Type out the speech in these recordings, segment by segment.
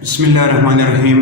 बिस्मिल्लाहिर्रहमानिर्रहीम।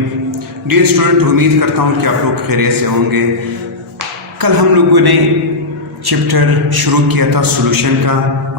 Dear student, उम्मीद करता हूँ कि आप लोग खैरियत से होंगे। कल हम लोगों ने चैप्टर शुरू किया था सॉल्यूशन का।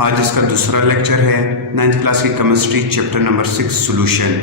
आज इसका दूसरा लेक्चर है 9th क्लास की केमिस्ट्री, चैप्टर नंबर 6 सॉल्यूशन।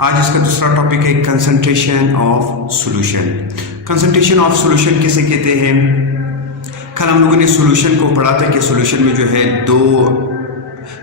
आज इसका दूसरा टॉपिक है concentration of solution. Concentration of solution किसे कहते हैं? कल हम लोगों ने सॉल्यूशन को पढ़ा था कि सॉल्यूशन में जो है दो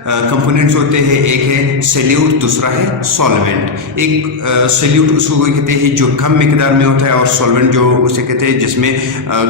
कंपोनेंट्स होते हैं, एक है सॉल्यूट, दूसरा है सॉल्वेंट। एक सॉल्यूट उसको कहते हैं जो कम मिकदार में होता है, और सॉल्वेंट जो उसे कहते हैं जिसमें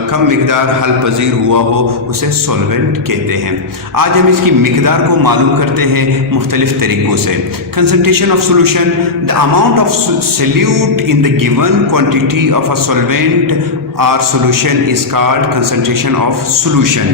कम मिकदार हल पजीर हुआ हो, उसे सॉल्वेंट कहते हैं। आज हम इसकी मिकदार को मालूम करते हैं मुख्तलिफ तरीक़ों से। Concentration of solution, the amount of solute in the given quantity of a solvent और solution is called concentration of solution.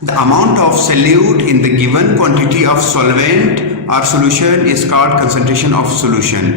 The amount of solute in the given quantity of solvent or solution is called concentration of solution.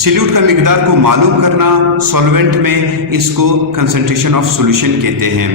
solute का मिकदार को मालूम करना solvent में, इसको concentration of solution कहते हैं।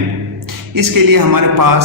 इसके लिए हमारे पास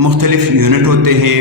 मुख्तलिफ यूनिट होते हैं।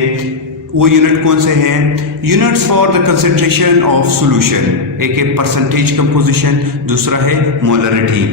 वो यूनिट कौन से हैं? Units for the concentration of solution, एक है परसेंटेज कंपोजिशन, दूसरा है मोलरिटी।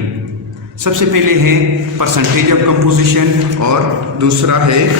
सबसे पहले है परसेंटेज ऑफ कंपोजिशन और दूसरा है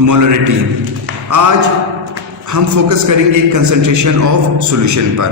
मोलरिटी। आज हम फोकस करेंगे कंसंट्रेशन ऑफ सॉल्यूशन पर।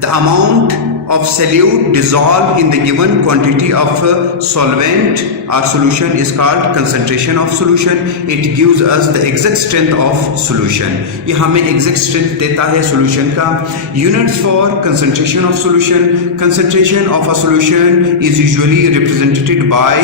The amount of solute dissolve in the given quantity of solvent और solution is called concentration of solution. It gives us the exact strength of solution. ये हमें एग्जैक्ट स्ट्रेंथ देता है solution का। Units for concentration of solution, concentration of a solution is usually represented by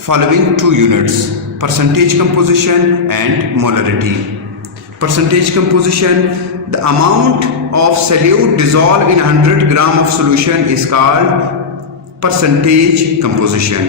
following two units: percentage composition and molarity. Percentage composition, the amount of solute dissolved in 100 gram of solution is called percentage composition.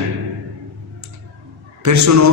फिर सुनो,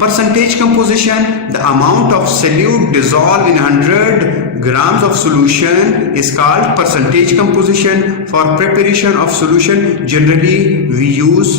percentage composition, the amount of solute dissolved in 100 grams of solution is called percentage composition. For preparation of solution, generally we use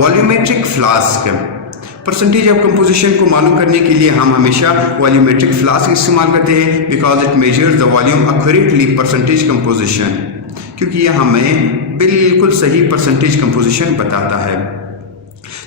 volumetric flask. Percentage of composition को मालूम करने के लिए हम हमेशा volumetric flask इस्तेमाल करते हैं, because it measures the volume accurately percentage composition, क्योंकि यह हमें बिल्कुल सही परसेंटेज कंपोजिशन बताता है।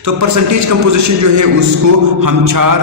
तो परसेंटेज कंपोजिशन जो है उसको हम चार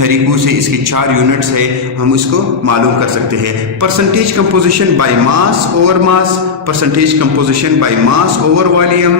तरीकों से, इसके चार यूनिट्स है, हम इसको मालूम कर सकते हैं। Percentage composition by mass over mass, percentage composition by mass over volume,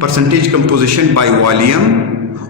percentage composition by volume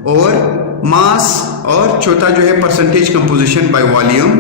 और मास, और चौथा जो है परसेंटेज कंपोजिशन बाय वॉल्यूम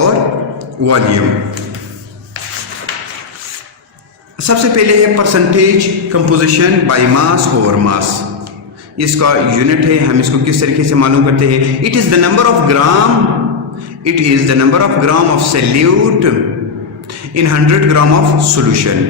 और वॉल्यूम। सबसे पहले है percentage composition by mass over mass. इसका यूनिट है, हम इसको किस तरीके से मालूम करते हैं? It is the number of gram of solute in 100 gram of solution.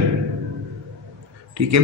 ठीक है,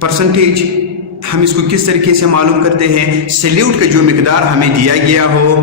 परसेंटेज हम इसको किस तरीके से मालूम करते हैं? सॉल्यूट का जो मिकदार हमें दिया गया हो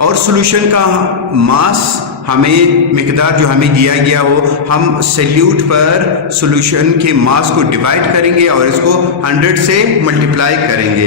और सॉल्यूशन का मास हमें मिकदार जो हमें दिया गया हो, हम सॉल्यूट पर सॉल्यूशन के मास को डिवाइड करेंगे और इसको 100 से मल्टीप्लाई करेंगे।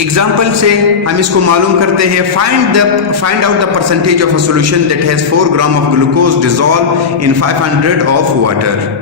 एग्जाम्पल से हम इसको मालूम करते हैं। Find out the percentage of a solution that has 4 gram of glucose dissolve in 500 of water.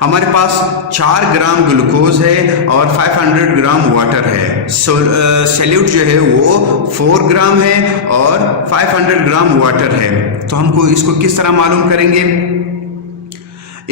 हमारे पास 4 ग्राम ग्लूकोज है और 500 ग्राम वाटर है। सॉल्यूट जो है वो 4 ग्राम है और 500 ग्राम वाटर है। तो हमको इसको किस तरह मालूम करेंगे?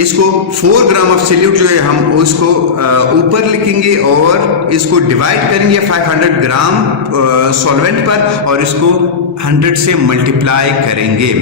इसको 4 ग्राम ऑफ सॉल्यूट जो है हम उसको ऊपर लिखेंगे और इसको डिवाइड करेंगे 500 ग्राम सॉल्वेंट पर, और इसको 100 से मल्टीप्लाई करेंगे।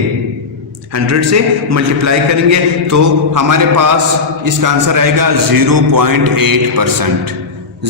100 से मल्टीप्लाई करेंगे तो हमारे पास इसका आंसर आएगा 0.8%।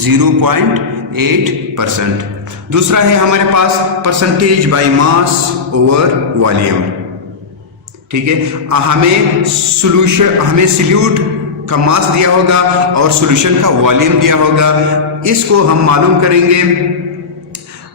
0.8%। दूसरा है हमारे पास percentage by mass over volume. ठीक है, हमें सॉल्यूट का मास दिया होगा और सॉल्यूशन का वॉल्यूम दिया होगा। इसको हम मालूम करेंगे।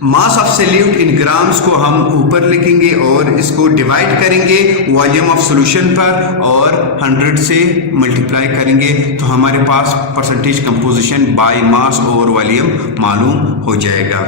Mass of solute in grams को हम ऊपर लिखेंगे और इसको डिवाइड करेंगे वॉल्यूम ऑफ सॉल्यूशन पर और 100 से मल्टीप्लाई करेंगे, तो हमारे पास percentage composition by mass over volume मालूम हो जाएगा।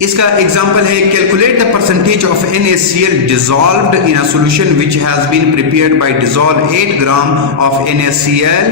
इसका एग्जाम्पल है, calculate the percentage of NaCl dissolved in a solution which has been prepared by dissolve 8 gram of NaCl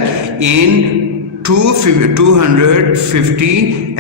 in 250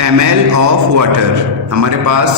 ml of water. हमारे पास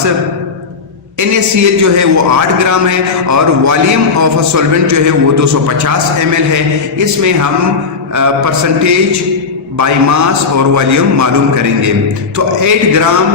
NaCl जो है वो 8 ग्राम है और वॉल्यूम ऑफ अ सॉल्वेंट जो है वो 250 ml है। इसमें हम परसेंटेज बाय मास और वॉल्यूम मालूम करेंगे। तो 8 ग्राम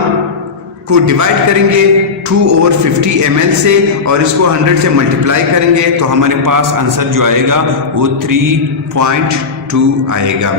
को डिवाइड करेंगे 2 और 50 ml से और इसको 100 से मल्टीप्लाई करेंगे तो हमारे पास आंसर जो आएगा वो 3.2 आएगा।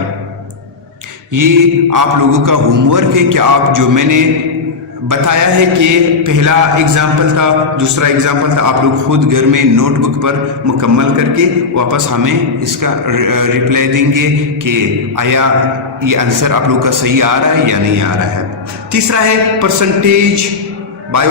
ये आप लोगों का होमवर्क है कि आप जो मैंने बताया है कि पहला एग्जाम्पल था, दूसरा एग्जाम्पल था, आप लोग खुद घर में नोटबुक पर मुकम्मल करके वापस हमें इसका रिप्लाई देंगे कि आया ये आंसर आप लोग का सही आ रहा है या नहीं आ रहा है। तीसरा है परसेंटेज बाय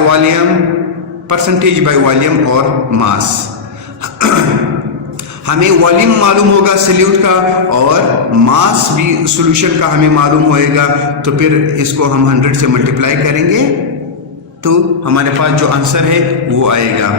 वॉल्यूम और मास। हमें वॉल्यूम मालूम होगा सॉल्यूट का और मास भी सॉल्यूशन का हमें मालूम होएगा, तो फिर इसको हम 100 से मल्टीप्लाई करेंगे तो हमारे पास जो आंसर है वो आएगा।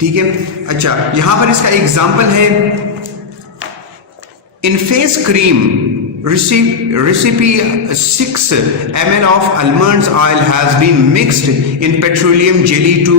ठीक है, अच्छा यहां पर इसका एग्जांपल है, इन face cream recipe 6 ml of almond oil has been mixed in petroleum jelly to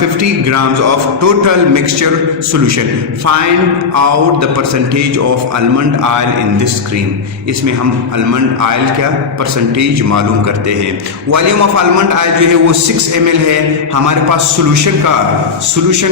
50 grams of total mixture solution. Find out the percentage of almond oil in this cream. इसमें हम almond oil क्या percentage मालूम करते हैं। Volume of almond oil जो है वो 6 ml है। हमारे पास सॉल्यूशन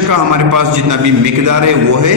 का हमारे पास जितना भी मिकदार है वो है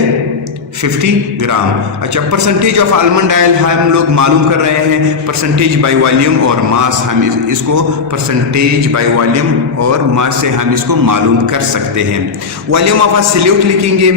50 ग्राम। अच्छा, परसेंटेज ऑफ आलमंड ऑयल हम लोग मालूम कर रहे हैं, परसेंटेज बाय वॉल्यूम और मास, हम इसको परसेंटेज बाय वॉल्यूम और मास से हम इसको मालूम कर सकते हैं। वॉल्यूम ऑफ अ सॉल्यूट लिखेंगे,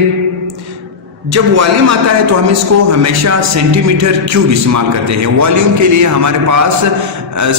जब वॉल्यूम आता है तो हम इसको हमेशा सेंटीमीटर क्यूब इस्तेमाल करते हैं। वॉल्यूम के लिए हमारे पास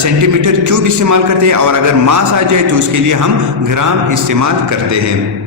सेंटीमीटर क्यूब इस्तेमाल करते हैं और अगर मास आ जाए तो उसके लिए हम ग्राम इस्तेमाल करते हैं।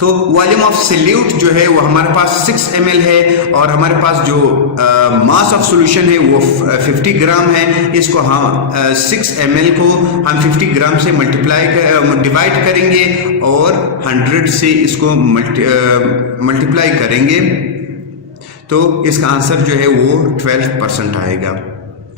तो वॉल्यूम ऑफ सॉल्यूट जो है वो हमारे पास 6 ml है और हमारे पास जो मास ऑफ सॉल्यूशन है वो 50 ग्राम है। इसको हम 6 ml को हम 50 ग्राम से डिवाइड करेंगे और 100 से इसको मल्टीप्लाई करेंगे तो इसका आंसर जो है वो 12% आएगा।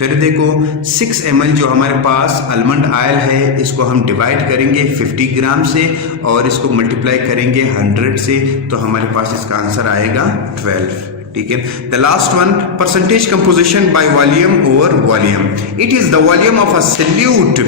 फिर देखो 6 ml जो हमारे पास आलमंड ऑयल है इसको हम डिवाइड करेंगे 50 ग्राम से और इसको मल्टीप्लाई करेंगे 100 से तो हमारे पास इसका आंसर आएगा 12। ठीक है, the last one, percentage composition by volume और volume. It is the volume of a solute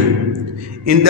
in the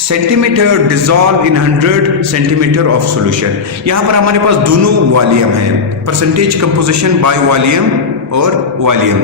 centimetre dissolve in 100 centimetre of solution. यहाँ पर हमारे पास दोनों वॉल्यूम है, परसेंटेज कंपोजिशन बाय वॉल्यूम और वॉल्यूम।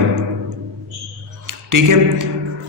ठीक है,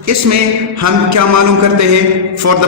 इसमें हम क्या मालूम करते हैं, for the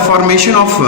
formation of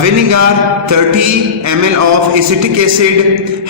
vinegar 30 ml of acetic acid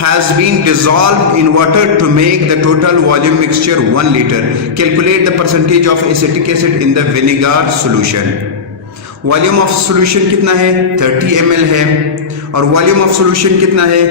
has been dissolve in water to make the total volume mixture 1 litre. Calculate the percentage of acetic acid in the vinegar solution. Volume of solution कितना है, 30 ml है और volume of solution कितना है,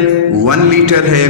1 litre है।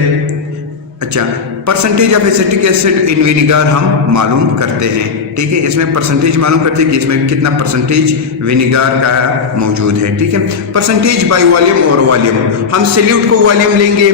अच्छा, percentage of acetic acid in vinegar हम मालूम करते हैं। ठीक है, इसमें परसेंटेज मालूम करते हैं कि इसमें कितना परसेंटेज विनेगर का मौजूद है। ठीक है, परसेंटेज बाय वॉल्यूम और वॉल्यूम, हम सॉल्यूट को वॉल्यूम लेंगे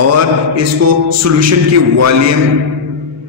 और इसको सॉल्यूशन की वॉल्यूम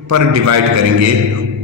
पर डिवाइड करेंगे।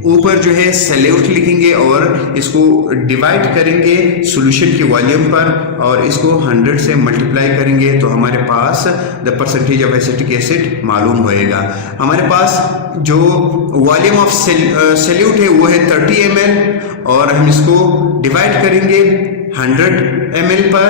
ऊपर जो है सॉल्यूट लिखेंगे और इसको डिवाइड करेंगे सॉल्यूशन की वॉल्यूम पर और इसको 100 से मल्टीप्लाई करेंगे तो हमारे पास the percentage of acetic acid मालूम होएगा। हमारे पास जो वॉल्यूम ऑफ सॉल्यूट है वो है 30 ml और हम इसको डिवाइड करेंगे 100 ml पर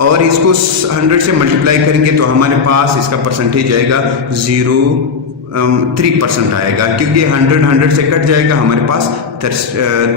और इसको 100 से मल्टीप्लाई करेंगे तो हमारे पास इसका परसेंटेज आएगा 3% आएगा, क्योंकि 100 से कट जाएगा, हमारे पास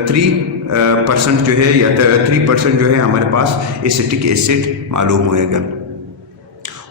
3% जो है या 3% जो है हमारे पास एसिटिक एसिड मालूम होएगा।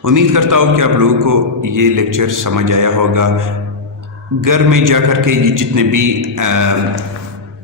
उम्मीद करता हूँ कि आप लोगों को ये लेक्चर समझ आया होगा। घर में जा कर के ये जितने भी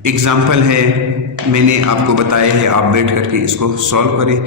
एग्जाम्पल है मैंने आपको बताए हैं, आप बैठ करके इसको सॉल्व करें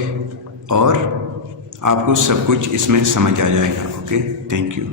और आपको सब कुछ इसमें समझ आ जाएगा। Okay, thank you.